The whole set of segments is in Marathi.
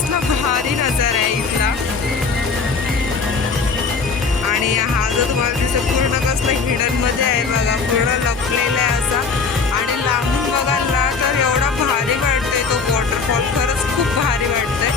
कसला भारी नजारा आहे इथला. आणि हा जो तुम्हाला दिसतो पूर्ण कसला हिडन मध्ये आहे बघा, पूर्ण लपलेला आहे असा. आणि लांबून बघाल ना तर एवढा भारी वाटतोय तो वॉटरफॉल, खरंच खूप भारी वाटतंय.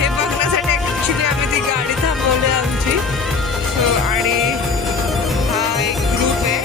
हे बघण्यासाठी ॲक्च्युली आम्ही ती गाडी थांबवली आमची. आणि हा एक ग्रुप आहे,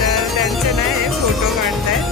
तर त्यांचे ना हे फोटो काढताय.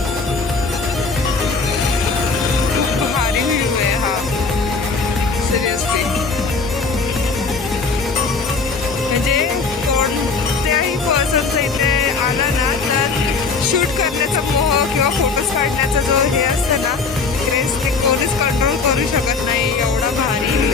खूप भारी व्ह्यू आहे हा, सिरियसली. म्हणजे कोणत्याही पर्सनचं इथे आला ना तर शूट करण्याचा मोह किंवा फोटोज काढण्याचा जो हे असतं ना क्रेज, ते कोणीच कंट्रोल करू शकत नाही, एवढा भारी.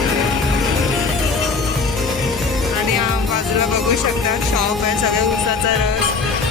आणि बाजूला बघू शकता शॉप आहे, सगळ्या उसाचा रस,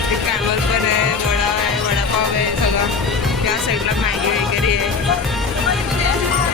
ते कॅमल पण आहे, वडा आहे, वडापाव आहे सगळा. त्या साईडला मॅगी वगैरे आहे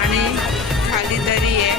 आणि खाली दरी आहे.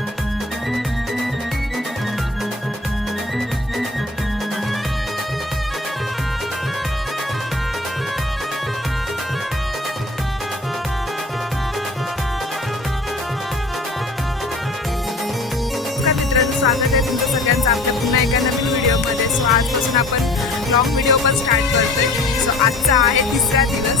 स्वागत आहे तुमचं सगळ्यांचं आपल्या पुन्हा एका नवीन व्हिडिओमध्ये. सो आजपासून आपण लॉंग व्हिडिओ पण स्टार्ट करतोय. सो आजचा आहे 3रा दिवस.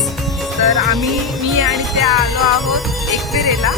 तर मी आणि त्या आलो आहोत एकविरेला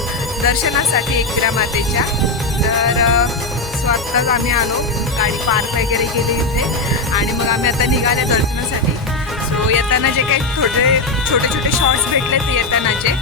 दर्शनासाठी, एकविरा मातेच्या. तर सो आत्ताच आम्ही आलो, गाडी पार्क वगैरे केली इथे आणि मग आम्ही आता निघाले दर्शनासाठी. सो येताना जे काही छोटे छोटे शॉर्ट्स भेटले ते येतानाचे,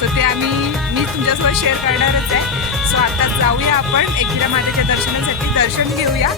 सो ते मी तुमच्यासोबत शेअर करणारच आहे. सो आता जाऊया आपण एकविरा मातेच्या दर्शनासाठी, दर्शन घेऊया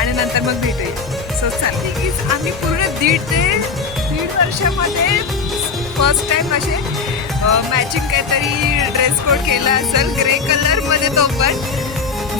आणि नंतर मग भेटूया. सो चालते आम्ही पूर्ण दीड वर्षामध्ये फर्स्ट टाईम असे मॅचिंग काहीतरी ड्रेस कोड केला असेल, ग्रे कलरमध्ये तो पण.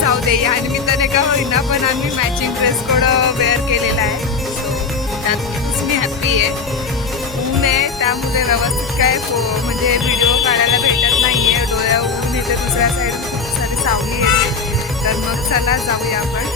जाऊ दे या निमित्ताने का होईना, पण आम्ही मॅचिंग ड्रेस कोड वेअर केलेला आहे. सो त्यातच मी हॅप्पी आहे. ऊन आहे त्यामुळे व्यवस्थित काय म्हणजे व्हिडिओ काढायला भेटत नाही आहे, डोळ्या ऊन येते, दुसऱ्या साईड खूप सारी सावली येते. तर मग चला जाऊया आपण.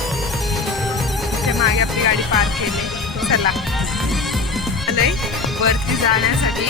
इथे मागे आपली गाडी पार्क केली, चला आलोय वरती जाण्यासाठी.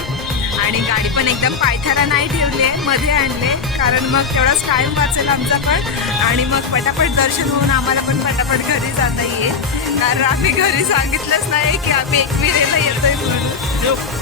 आणि गाडी पण एकदम पायथ्याला नाही ठेवली आहे, मध्ये आणले, कारण मग तेवढाच टाईम वाचेल आमचा पण. आणि मग पटापट दर्शन होऊन आम्हाला पण पटापट घरी जाता येईल, कारण आम्ही घरी सांगितलंच नाही की आम्ही एकविरेला येतोय म्हणून.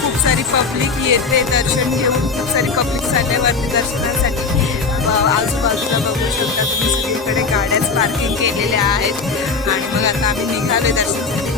खूप सारी पब्लिक येते दर्शन घेऊन, खूप सारी पब्लिक चालल्यावरती दर्शनासाठी. आजूबाजूला बघू शकता तुम्ही, सगळीकडे गाड्याच पार्किंग केलेल्या आहेत. आणि मग आता आम्ही निघालो दर्शनासाठी.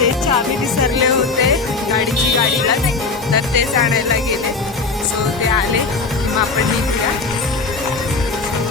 ते चावी विसरले होते गाडीला, तर तेच आणायला गेले. सो ते आले मग आपण निघूया.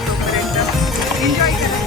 तोपर्यंत एन्जॉय करा.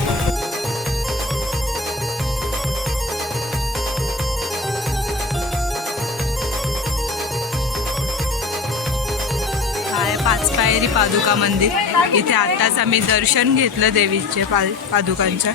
पाचपायरी पादुका मंदिर. इथे आत्ताच आम्ही दर्शन घेतलं देवीचे पादुकांच्या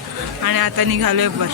आणि आता निघालोय वर.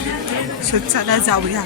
सो चला जाऊया.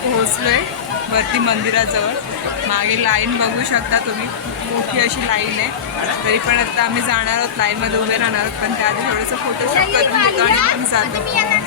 पोहोचलोय वरती मंदिराजवळ. मागे लाईन बघू शकता तुम्ही, मोठी अशी लाईन आहे. तरी पण आता आम्ही जाणार आहोत, लाईनमध्ये उभे राहणार आहोत, पण त्याआधी थोडंसं फोटोशूट करून घेतो आणि मग जातो.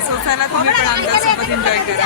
सो चला तुम्ही पण आमच्यासोबत एन्जॉय करा.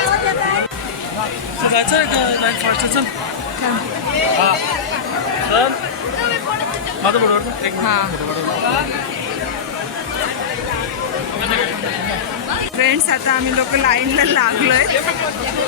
फ्रेंड्स आता आम्ही लोक लाईनला लागलोय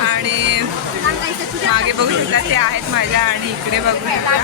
आणि मागे बघू शकता ते आहेत माझ्या आणि इकडे बघू शकता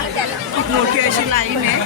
खूप मोठी अशी लाईन आहे.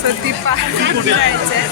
सो ती पुढे जायचं आहे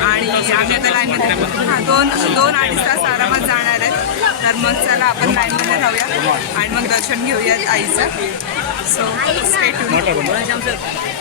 आणि आम्ही आता लाईनमध्ये हां 2-2.5 तास आरामात जाणार आहेत. तर मग चला आपण लाईनमध्ये राहूया आणि मग दर्शन घेऊया आईचं. So stay tune.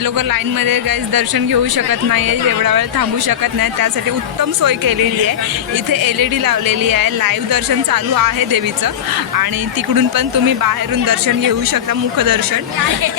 लोक लाईनमध्ये गाईज दर्शन घेऊ शकत नाही आहे, एवढा वेळ थांबू शकत नाही. त्यासाठी उत्तम सोय केलेली आहे. इथे LED लावलेली आहे, लाईव्ह दर्शन चालू आहे देवीचं आणि तिकडून पण तुम्ही बाहेरून दर्शन घेऊ शकता, मुखदर्शन.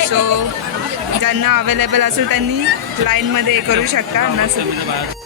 सो ज्यांना अवेलेबल असेल त्यांनी लाईनमध्ये हे करू शकता. नसेल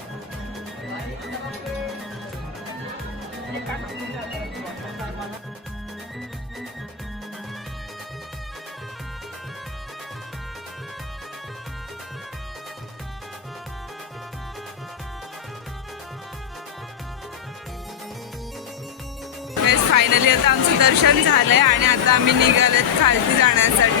फायनली आता आमचं दर्शन झालंय आणि आता आम्ही निघालेत खालती जाण्यासाठी.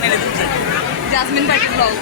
तर जास्मिन पाटील ब्लॉग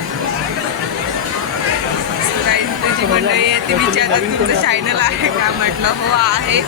काही तुझी मंडळी आहे ती विचारतात तुमचं चॅनल आहे का. म्हटलं हो आहे.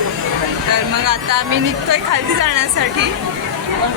तर मग आता आम्ही निघतोय खालती जाण्यासाठी.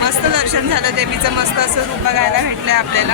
मस्त दर्शन झालं देवीचं, मस्त असं रूप बघायला भेटलं आपल्याला.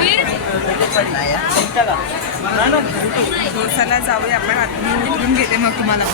चला जाऊया आपण. आता मी उतरून घेते मग तुम्हाला.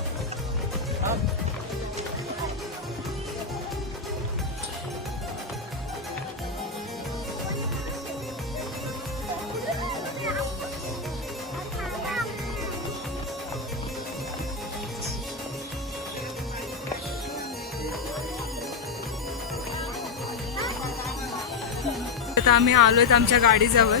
आता आम्ही आलोय आमच्या गाडीजवळ,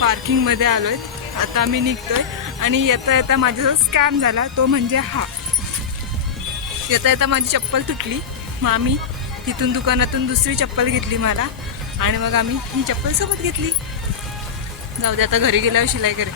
पार्किंगमध्ये आलोय. आता आम्ही निघतोय आणि येता येता माझ्यासोबत स्कॅम झाला. तो म्हणजे हा, येता येता माझी चप्पल तुटली. मग आम्ही तिथून दुकानातून दुसरी चप्पल घेतली मला आणि मग आम्ही ही चप्पल सोबत घेतली. जाऊ दे आता घरी गेल्यावर शिलाई करे.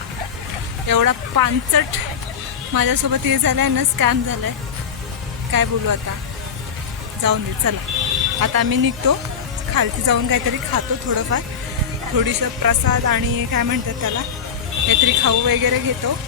एवढा पांचट माझ्यासोबत हे झालं आहे ना, स्कॅम झालं आहे. काय बोलू आता, जाऊन दे. चला आता आम्ही निघतो. खालती जाऊन काहीतरी खातो, थोडंफार थोडीसं प्रसाद आणि काय म्हणतात त्याला काहीतरी खाऊ वगैरे घेतो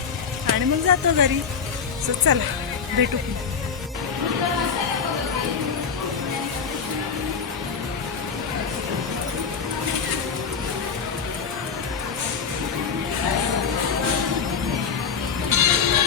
आणि मग जातो घरी. सो चला भेटू.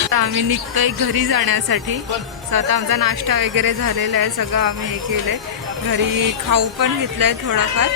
आता आम्ही निघतोय घरी जाण्यासाठी. सो आता आमचा नाश्ता वगैरे झालेला आहे, सगळं आम्ही हे केलंय. घरी खाऊ पण घेतलंय थोडाफार.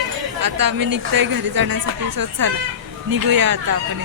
आता आम्ही निघतोय घरी जाण्यासाठी. सो चला निघूया आता आपण.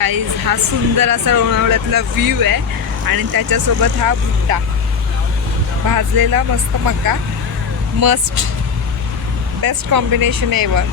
गाईज हा सुंदर असा लोणावळ्यातला व्ह्यू आहे आणि त्याच्यासोबत हा भुट्टा भाजलेला मस्त मका. Must best combination ever.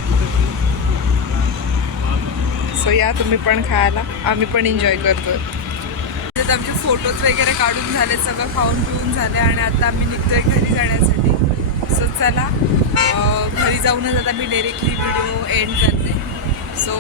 So या तुम्ही पण खायला, आम्ही पण एन्जॉय करतोय. आमचे फोटोज वगैरे काढून झाले, सगळं खाऊन पिऊन झाले आणि आता आम्ही निघतोय घरी जाण्यासाठी. सो चला घरी जाऊनच आता मी डायरेक्टली व्हिडिओ एंड करते. सो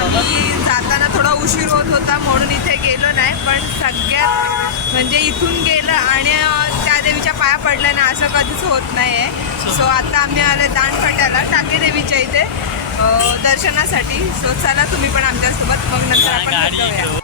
आम्ही जाताना थोडा उशीर होत होता म्हणून इथे गेलो नाही, पण सगळ्यात म्हणजे इथून गेलं आणि त्या देवीच्या पाया पडलं ना असं कधीच होत नाही आहे. सो आता आम्ही आले दांडखट्याला टाके देवीच्या इथे दर्शनासाठी. सो चला तुम्ही पण आमच्यासोबत, मग नंतर आपण भेटूया.